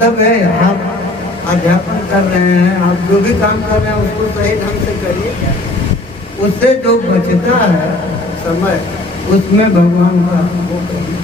कर्तव्य है। आप अध्यापन कर रहे हैं, आप जो भी काम कर रहे हैं उसको सही ढंग से करिए। उससे जो बचता है समय, उसमें भगवान का वो करिए,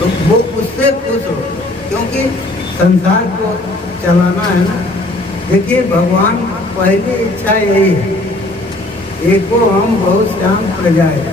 तो वो उससे खुश हो, क्योंकि संसार को चलाना है ना। देखिए, भगवान पहली इच्छा यही है, एको हम बहुश्याम प्रजाएं।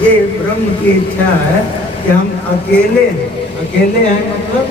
ये ब्रह्म की इच्छा है कि हम अकेले हैं मतलब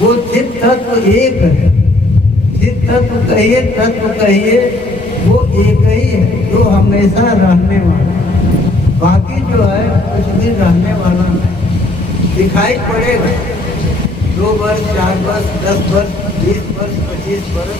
वो चित तत्व एक है। चित तत्व कहिए, तत्व कहिए, वो एक ही है जो हमेशा रहने वाला है। बाकी जो है कुछ भी रहने वाला नहीं। दिखाई पड़ेगा 2 वर्ष, 4 वर्ष, 10 वर्ष, 20 वर्ष, 25 वर्ष,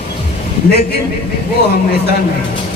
लेकिन वो हमेशा नहीं।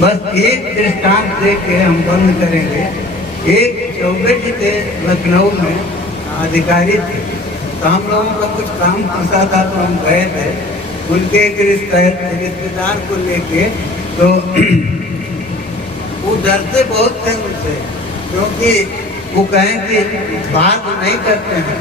बस एक दृष्टांत दे के हम बंद करेंगे। एक चौबे जी थे लखनऊ में, अधिकारी थे, तो हम लोगों का कुछ काम फंसा था तो हम गए थे उनके एक रिश्तेदार को लेके। तो वो डरते बहुत थे उनसे, क्योंकि वो कहें कि बात नहीं करते हैं।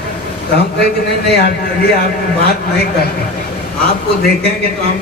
तो हम कहें कि नहीं आप चलिए, आपको बात नहीं करना, आपको देखेंगे तो हम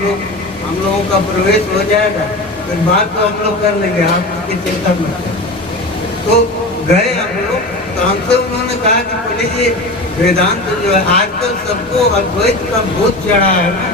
लोगों का प्रवेश हो जाएगा, फिर बात तो हम लोग कर लेंगे, आप उसकी चिंता मत करें। तो गए हम लोग, तो हमसे उन्होंने कहा कि बोले ये वेदांत जो है आजकल सबको अद्वैत का भूत चढ़ा है ना,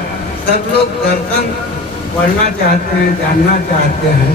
सब लोग दर्शन पढ़ना चाहते हैं, जानना चाहते हैं।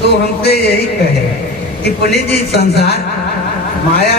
तो हमसे यही कहे कि पुलिस जी, संसार माया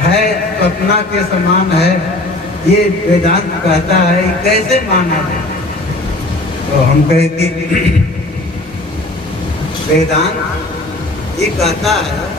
है, सपना के समान है, ये वेदांत कहता है, कैसे माना जाए? तो हम कहे कि वेदांत ये कहता है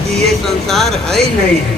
कि ये संसार है ही नहीं है।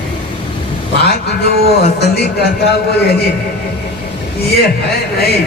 बात जो वो असली कहता है वो यही है कि ये है नहीं,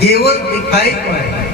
केवल दिखाई पड़े।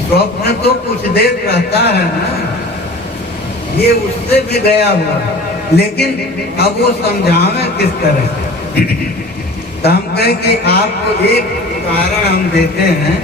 स्वप्न तो कुछ देर रहता है ना, ये उससे भी गया हुआ, लेकिन अब वो समझावे किस तरह। तो हम कहें कि आपको एक उदाहरण हम देते हैं,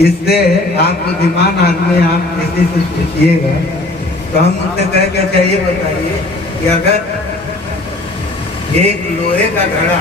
इससे आप बुद्धिमान आदमी, आप किसी से पूछिएगा। तो हम उनसे कह के चाहिए बताइए कि अगर एक लोहे का घड़ा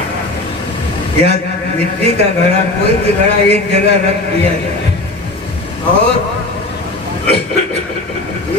या मिट्टी का घड़ा, कोई भी घड़ा एक जगह रख दिया जाए और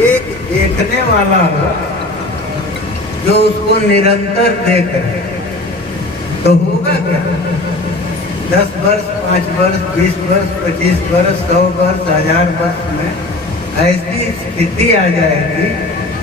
एक देखने वाला हो जो उसको निरंतर देख रहे, तो होगा क्या? 10 वर्ष, 5 वर्ष, 20 वर्ष, 25 वर्ष, 100 वर्ष, 1000 वर्ष में ऐसी स्थिति आ जाएगी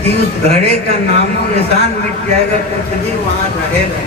कि उस घड़े का नामो निशान मिट जाएगा, कुछ भी वहाँ रहेगा।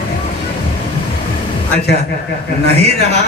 अच्छा, नहीं रहा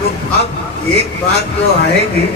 तो अब एक बात जो आएगी,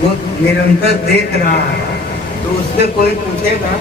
वो निरंतर देख रहा है, तो उससे कोई पूछेगा,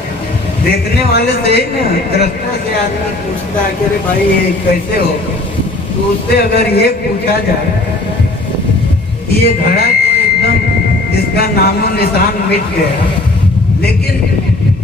देखने वाले से ही ना, दृष्टा से आदमी पूछता है कि अरे भाई ये कैसे हो? तो उससे अगर ये पूछा जाए कि ये घड़ा तो एकदम इसका नामो निशान मिट गया, लेकिन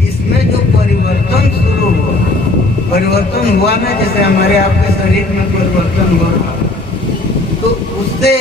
इसमें जो परिवर्तन शुरू हुआ, परिवर्तन हुआ ना, जैसे हमारे आपके शरीर में परिवर्तन हो रहा, तो उससे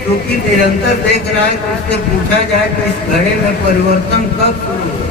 क्योंकि निरंतर देख रहा है, तो उससे पूछा जाए कि इस घड़े में परिवर्तन कब शुरू हुआ?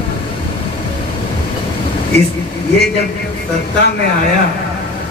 ये जब सत्ता में आया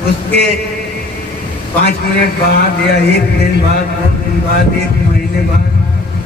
उसके 5 मिनट बाद या 1 दिन बाद, 2 दिन बाद, 1 महीने बाद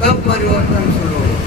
कब परिवर्तन शुरू हुआ?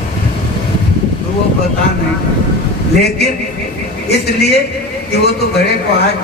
तो वो पता नहीं, लेकिन इसलिए कि वो तो घड़े को आज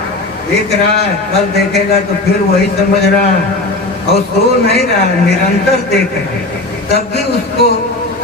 देख रहा है, कल देखेगा तो फिर वही समझ रहा है, और सो नहीं रहा है, निरंतर देख रहा है। तब भी उसको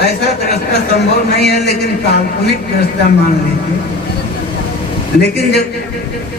ऐसा दृष्टा संभव नहीं है, लेकिन काल्पनिक दृष्टा मान लीजिए। लेकिन जब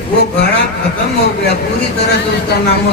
वो घड़ा खत्म हो गया, पूरी तरह से उसका नामो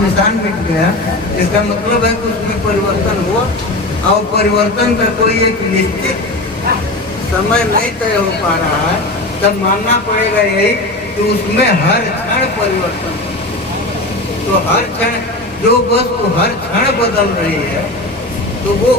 निशान मिट गया, इसका मतलब है कि उसमें परिवर्तन हुआ, और परिवर्तन का कोई एक निश्चित समय नहीं तय हो पा रहा है। तब मानना पड़ेगा यही कि उसमें हर क्षण परिवर्तन, तो हर क्षण जो वस्तु हर क्षण बदल रही है, तो वो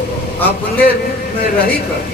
अपने रूप में रही कर,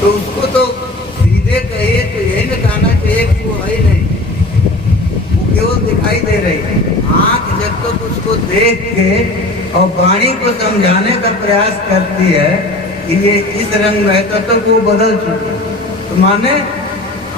तो उसको तो सीधे कहिए तो यही न कहना चाहिए कि वो है ही नहीं, वो केवल दिखाई दे रही है। आँख जब तक उसको देख के और वाणी को समझाने का प्रयास करती है कि ये इस रंग में है, तब तक वो बदल चुकी है। तो माने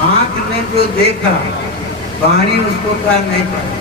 आंख ने जो देखा वाणी उसको कह नहीं पाए,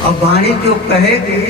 और वाणी जो कहेगी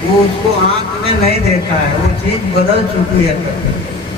वो उसको आंख ने नहीं देखा है, वो चीज बदल चुकी है।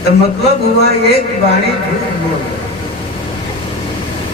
तो मतलब हुआ ये कि वाणी झूठ बोल,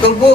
तो वो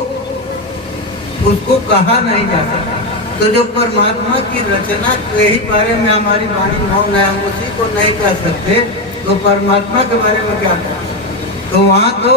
उसको कहा नहीं जा सकता। तो जो परमात्मा की रचना के ही बारे में हमारी वाणी मौन है, हम उसी को नहीं कह सकते, तो परमात्मा के बारे में क्या कह सकते? तो वहाँ तो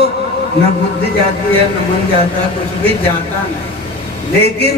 न बुद्धि जाती है, न मन जाता है, कुछ भी जाता नहीं। लेकिन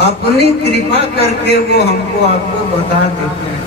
अपनी कृपा करके वो हमको आपको बता देते हैं,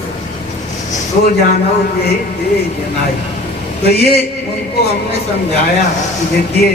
तो जानो ये जनाई। तो ये उनको हमने समझाया कि देखिए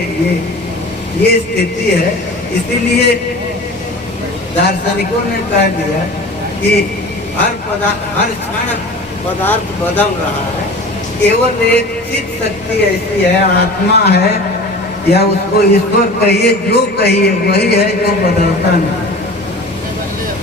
ये स्थिति है। इसीलिए दार्शनिकों ने कह दिया कि हर क्षण पदार्थ बदल रहा है, केवल एक चित्त शक्ति ऐसी है, आत्मा है, या उसको ईश्वर कहिए, जो कहिए वही है जो बदलता नहीं,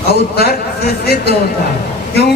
और तर्क से सिद्ध होता है। क्यों?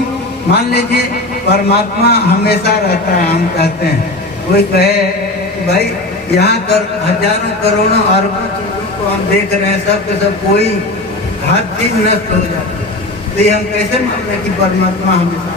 मान लीजिए परमात्मा हमेशा रहता है, हम कहते हैं, कोई कहे कि भाई यहाँ कर हजारों करोड़ों अरबों चीजों को हम देख रहे हैं, सब के सब कोई हर चीज नष्ट हो जाती है, तो ये हम कैसे मान लें कि परमात्मा हमेशा?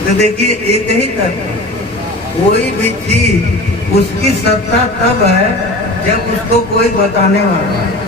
तो देखिए एक ही तर्क, कोई भी चीज उसकी सत्ता तब है जब उसको कोई बताने वाला है।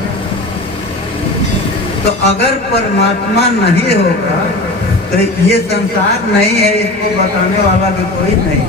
तो अगर परमात्मा नहीं होगा तो ये संसार नहीं है, इसको बताने वाला भी कोई नहीं।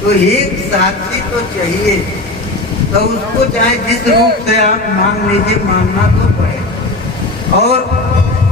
तो एक साक्षी तो चाहिए, तो उसको चाहे जिस रूप से आप मान लीजिए, मानना तो पड़े। और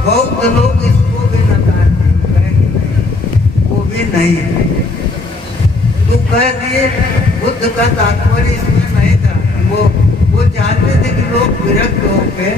बहुत लोग इसको भी नकारते हैं, वो भी नहीं है। तो कह दिए बुद्ध का तात्पर्य इसमें नहीं था, वो चाहते थे कि लोग विरक्त होकर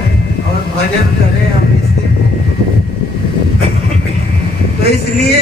और भजन करें हम इससे। तो इसलिए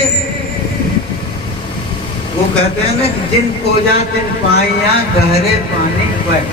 वो कहते हैं ना कि जिन खोजा तिन पाइया गहरे पानी बह।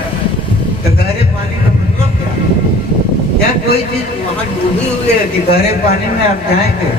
तो गहरे पानी का मतलब क्या? क्या कोई चीज वहां डूबी हुई है कि गहरे पानी में आप जाएंगे?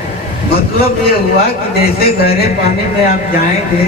मतलब ये हुआ कि जैसे गहरे पानी में आप जाएंगे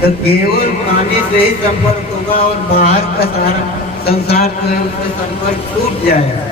तो केवल पानी से ही संपर्क होगा, और बाहर का सारा संसार जो है उससे संपर्क छूट जाएगा।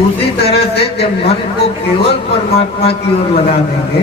उसी तरह से जब मन को केवल परमात्मा की ओर लगा देंगे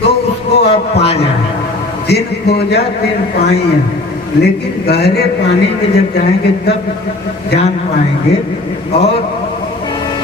तो उसको आप पा जाए। जिन खोजा तिन पाइया, लेकिन गहरे पानी में जब जाएंगे तब जान पाएंगे। और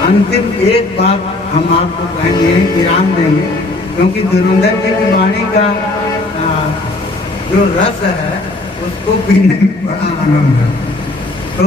अंतिम एक बात हम आपको कहेंगे, विराम देंगे, क्योंकि धुरंधर जी की वाणी का जो रस है उसको पीने में बड़ा आनंद है। तो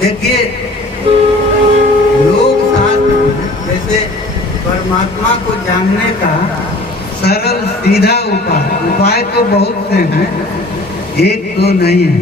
देखिए लोक शास्त्र जैसे परमात्मा को जानने का सरल सीधा उपाय तो बहुत से हैं, एक दो नहीं है,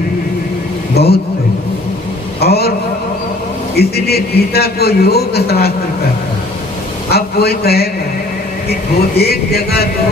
बहुत से। और इसीलिए गीता को योग शास्त्र कहता है। अब कोई कहेगा कि वो एक जगह तो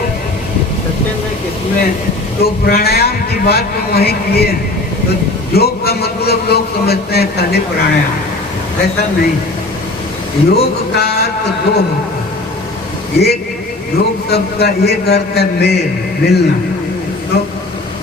सत्य में किसमें, तो प्राणायाम की बात तो वहीं किए हैं। तो योग का मतलब लोग समझते हैं खाली प्राणायाम, ऐसा नहीं। योग का अर्थ दो होता है। एक योग शब्द का एक अर्थ है मिलना। तो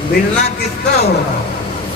मिलना किसका होगा?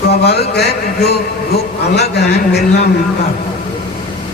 स्वाभाविक है कि जो लोग अलग हैं मिलना उनका।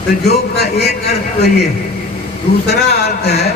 तो योग का एक अर्थ तो ये, दूसरा अर्थ है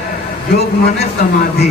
योग माने समाधि।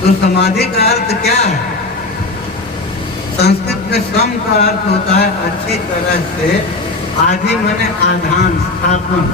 तो समाधि का अर्थ क्या है? संस्कृत में सम का अर्थ होता है अच्छी तरह से, आदि माने आधान, स्थापन,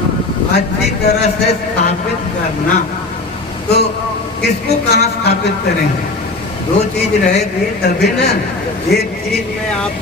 अच्छी तरह से स्थापित करना। तो किसको कहाँ स्थापित करेंगे? दो चीज रहेगी तभी ना। एक चीज में आप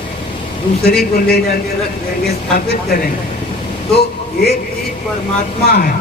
दूसरी को ले जाके रख देंगे, स्थापित करेंगे। तो एक चीज परमात्मा है,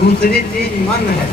दूसरी चीज मन है।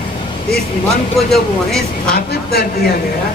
इस मन को जब वहीं स्थापित कर दिया गया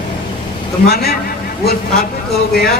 तो माने वो स्थापित हो गया,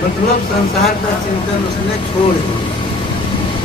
मतलब संसार का चिंतन उसने छोड़ दिया।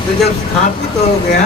तो जब स्थापित हो गया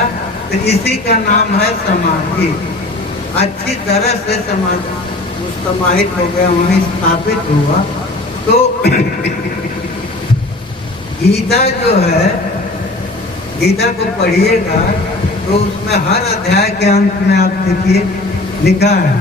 तो इसी का नाम है समाधि। अच्छी तरह से समाहित हो गया, वहीं स्थापित हुआ। तो गीता जो है, गीता को पढ़िएगा तो उसमें हर अध्याय के अंत में आप देखिए लिखा है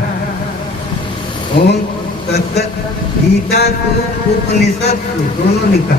ओम तत्सत गीता सु उपनिषद सु दोनों लिखा।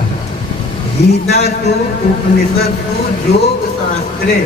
गीता सु उपनिषद सु योग शास्त्रे,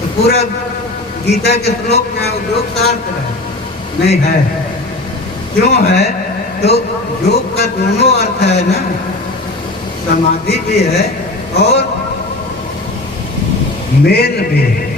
तो पूरा गीता के श्लोक में योग शास्त्र है नहीं है। क्यों है? तो योग का दोनों अर्थ है ना, समाधि भी है और मेल भी है।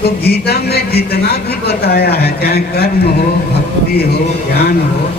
तो गीता में जितना भी बताया है, चाहे कर्म हो, भक्ति हो, ज्ञान हो,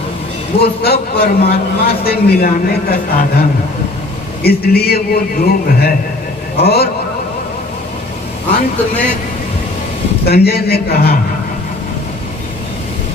वो सब परमात्मा से मिलाने का साधन है, इसलिए वो योग है। और अंत में संजय ने कहा,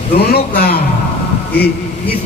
दोनों कहा कि इस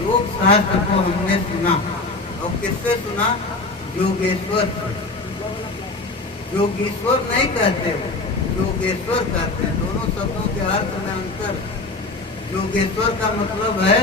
योग शास्त्र को हमने सुना, और किससे सुना? योगेश्वर। योगेश्वर नहीं कहते, योगेश्वर कहते हैं। दोनों शब्दों के अर्थ में अंतर। योगेश्वर का मतलब है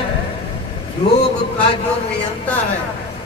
योग का जो नियंता है,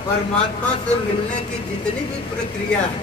परमात्मा से मिलने की जितनी भी प्रक्रिया है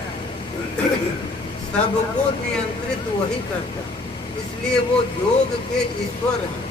सबको नियंत्रित वही करता है, इसलिए वो योग के ईश्वर है।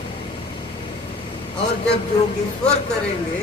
और जब योगीश्वर करेंगे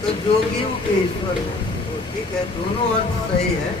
तो योगियों के ईश्वर है। तो ठीक है, दोनों अर्थ सही है,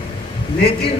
लेकिन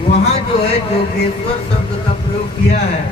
वहाँ जो है योगेश्वर शब्द का प्रयोग किया है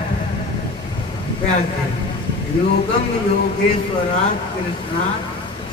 व्यास जी। योगम योगेश्वरा कृष्णा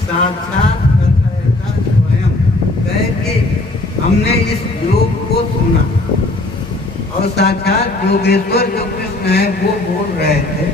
साक्षात कथयता स्वयं, कहे कि हमने इस योग को सुना और साक्षात योगेश्वर जो कृष्ण है वो बोल रहे थे।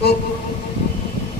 तो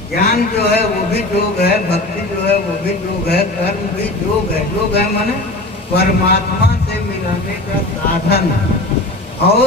ज्ञान जो है वो भी योग है, भक्ति जो है वो भी योग है, कर्म भी योग है। योग है माने परमात्मा से मिलाने का साधन। और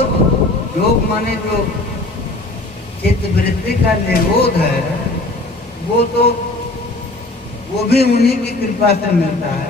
योग माने जो चित्त वृत्ति का निरोध है, वो भी उन्हीं की कृपा से मिलता है,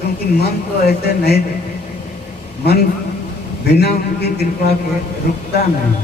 क्योंकि मन तो ऐसे नहीं देते, मन बिना उनकी कृपा के रुकता नहीं,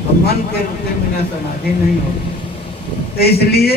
और मन के रुके बिना समाधि नहीं होती। तो इसलिए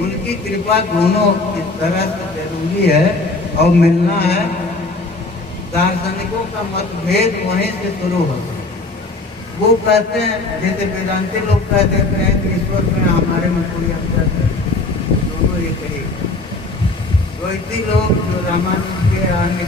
उनकी कृपा दोनों इस तरह से जरूरी है और मिलना है। दार्शनिकों का मतभेद वहीं से शुरू होता है। वो कहते हैं, जैसे वेदांती लोग कह देते हैं कि ईश्वर में हमारे में कोई अंतर नहीं, दोनों एक ही। द्वैती लोग जो रामानुज के अन्य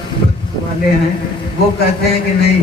वाले हैं वो कहते हैं कि नहीं,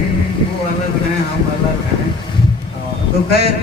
वो अलग हैं, हम अलग हैं। तो खैर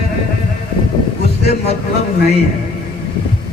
उससे मतलब नहीं है।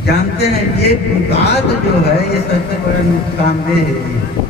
जानते हैं ये विवाद जो है ये सबसे बड़ा नुकसानदेह है।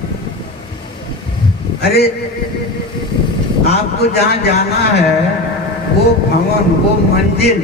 अरे आपको जहाँ जाना है वो भवन, वो मंजिल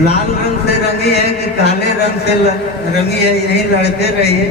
लाल रंग से रंगी है कि काले रंग से रंगी है, यहीं लड़ते रहिए,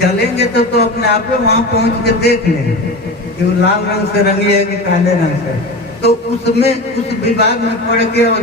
चलेंगे तो अपने आप में वहाँ पहुँच के देख लेंगे कि वो लाल रंग से रंगी है कि काले रंग से। तो उसमें उस विवाद में पड़ के और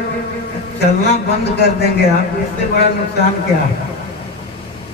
चलना बंद कर देंगे आप, इससे बड़ा नुकसान क्या है?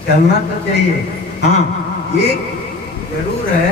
चलना तो चाहिए। हाँ, एक जरूर है,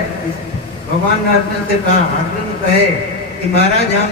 भगवान ने अर्जुन से कहा, अर्जुन कहे कि महाराज हम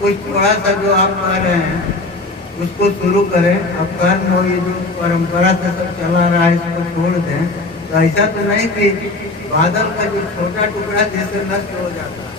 कुछ थोड़ा सा जो आप कह रहे हैं उसको शुरू करें, अब कर्म हो ये जो परंपरा से सब चला रहा है इसको छोड़ दें। तो ऐसा तो नहीं कि बादल का जो छोटा टुकड़ा जैसे नष्ट हो जाता है,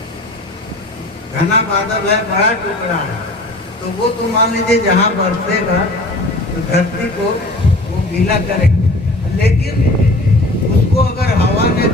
घना बादल है, बड़ा टुकड़ा है, तो वो तो मान लीजिए जहाँ बरसेगा तो धरती को वो गीला करेगा, लेकिन उसको अगर हवा ने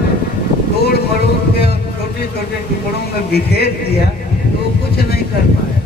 तोड़ मरोड़ के छोटे छोटे टुकड़ों में बिखेर दिया तो वो कुछ नहीं कर पाया।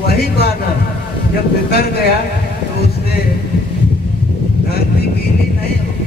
वही बादल जब बिखर गया तो उससे धरती गीली नहीं होगी।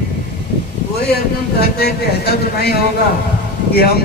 वही अर्जुन कहते हैं कि ऐसा तो नहीं होगा कि हम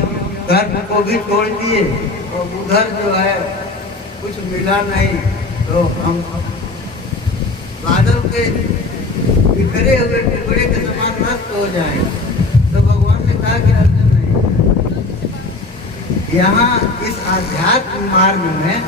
गर्भ को भी छोड़ दिए और उधर जो है कुछ मिला नहीं तो हम बादल के बिखरे हुए टुकड़े के समान नष्ट हो जाएंगे। तो भगवान ने कहा कि अर्जुन नहीं, यहाँ इस आध्यात्म मार्ग में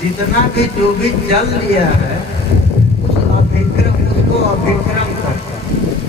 जितना भी जो भी चल लिया है उसको अभिक्रम करता,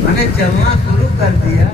मैंने चलना शुरू कर दिया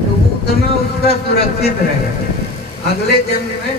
तो उतना उसका सुरक्षित रहेगा। अगले जन्म में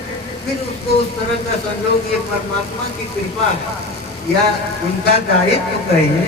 फिर उसको उस तरह का संयोग, ये परमात्मा की कृपा है या उनका दायित्व कहिए,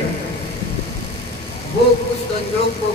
वो उस संयोग को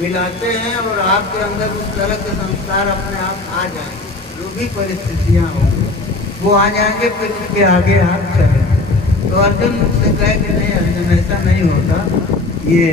मिलाते हैं और आपके अंदर उस तरह के संस्कार अपने आप आ जाएंगे। जो भी परिस्थितियाँ होंगी वो आ जाएंगे, फिर उसके आगे आप चलेंगे। तो अर्जुन से कहे कि नहीं अर्जुन, ऐसा नहीं होता, ये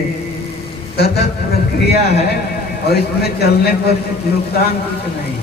सतत प्रक्रिया है और इसमें चलने पर नुकसान कुछ नहीं।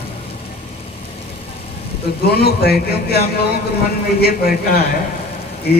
तो दोनों कहे, क्योंकि हम लोगों के मन में ये बैठा है कि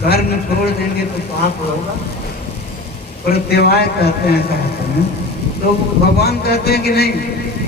कर्म छोड़ देंगे तो पाप होगा, प्रत्यवाय कहते हैं शास्त्र में। तो भगवान कहते हैं कि नहीं,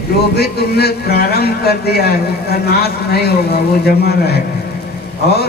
जो भी तुमने प्रारंभ कर दिया है उसका नाश नहीं होगा, वो जमा रहेगा। और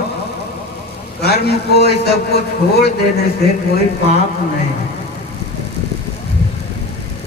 कर्म को इस सबको छोड़ देने से कोई पाप नहीं।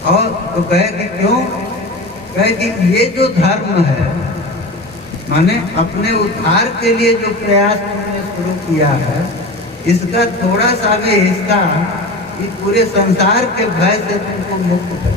और तो कहे कि क्यों? कहे कि ये जो धर्म है, माने अपने उद्धार के लिए जो प्रयास तुमने शुरू किया है, इसका थोड़ा सा भी हिस्सा इस पूरे संसार के भय से तुमको मुक्त कर।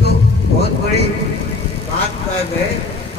तो बहुत बड़ी बात कह गए।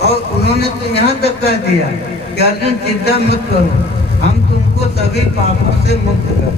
और उन्होंने तो यहाँ तक कह दिया कि अर्जुन चिंता मत करो, हम तुमको सभी पापों से मुक्त कर।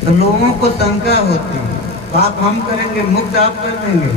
तो लोगों को शंका होती है, पाप हम करेंगे, मुक्त आप कर देंगे?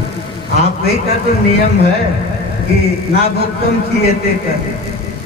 आप ही का तो नियम है कि ना भोक्तम छीयते कर,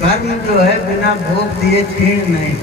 कर्म जो है बिना भोग दिए छीन नहीं।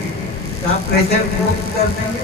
तो आप कैसे मुक्त कर देंगे?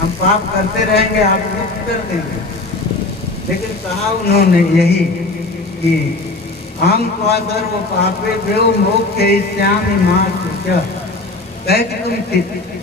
हम पाप करते रहेंगे, आप मुक्त कर देंगे। लेकिन कहा उन्होंने यही कि हम सर्व पापे देव मोक्ष श्यामी मार्ग, कहे कि तुम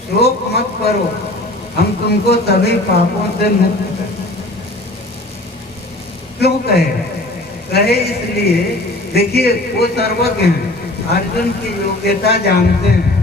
शोक मत करो, हम तुमको सभी पापों से मुक्त कर। क्यों कहे इसलिए, देखिए वो सर्वज्ञ हैं, अर्जुन की योग्यता जानते हैं,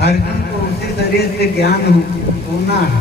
अर्जुन को उसी शरीर से ज्ञान होना है,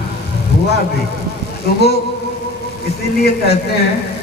हुआ भी। तो वो इसीलिए कहते हैं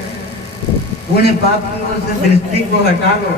पुण्य पाप की ओर से दृष्टि को हटा लो,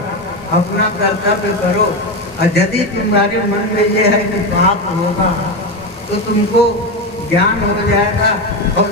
अपना कर्तव्य करो। और यदि तुम्हारे मन में ये है कि पाप होगा तो तुमको ज्ञान हो जाएगा। और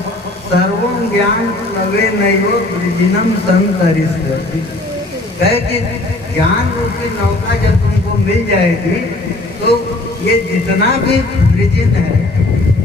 सर्वं ज्ञान लवे नयो वृजिनम संतरिष्यति, कहे कि ज्ञान रूपी नौका जब तुमको मिल जाएगी तो ये जितना भी वृजिन है,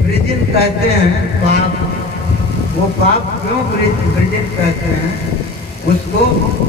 वृजिन कहते हैं पाप, वो पाप क्यों वृजिन कहते हैं उसको?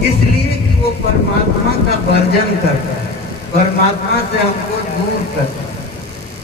इसलिए कि वो परमात्मा का वर्जन करता है, परमात्मा से हमको दूर करता है,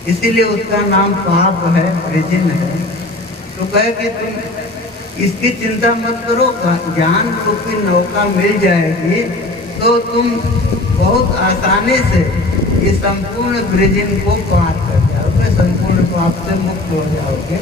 इसीलिए उसका नाम पाप है, वृजिन है। तो कहे कि तुम इसकी चिंता मत करो, ज्ञान रूपी नौका मिल जाएगी तो तुम बहुत आसानी से ये संपूर्ण वृजिन को पार कर जाओगे, संपूर्ण पाप से मुक्त हो जाओगे।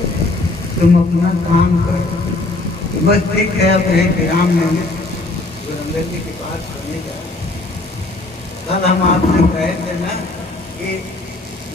तुम अपना काम करो। बस ठीक है, अब एक विराम लेंगे, गुरंदर जी की बात सुनने जा। कल हम आपसे कहे थे ना कि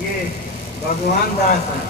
ये भगवान दास है,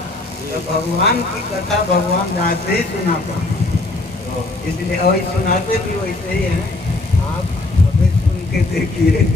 तो भगवान की कथा भगवान दास से ही सुना पाए, तो इसलिए और सुनाते भी वैसे ही हैं। आप अभी सुन के देखिए।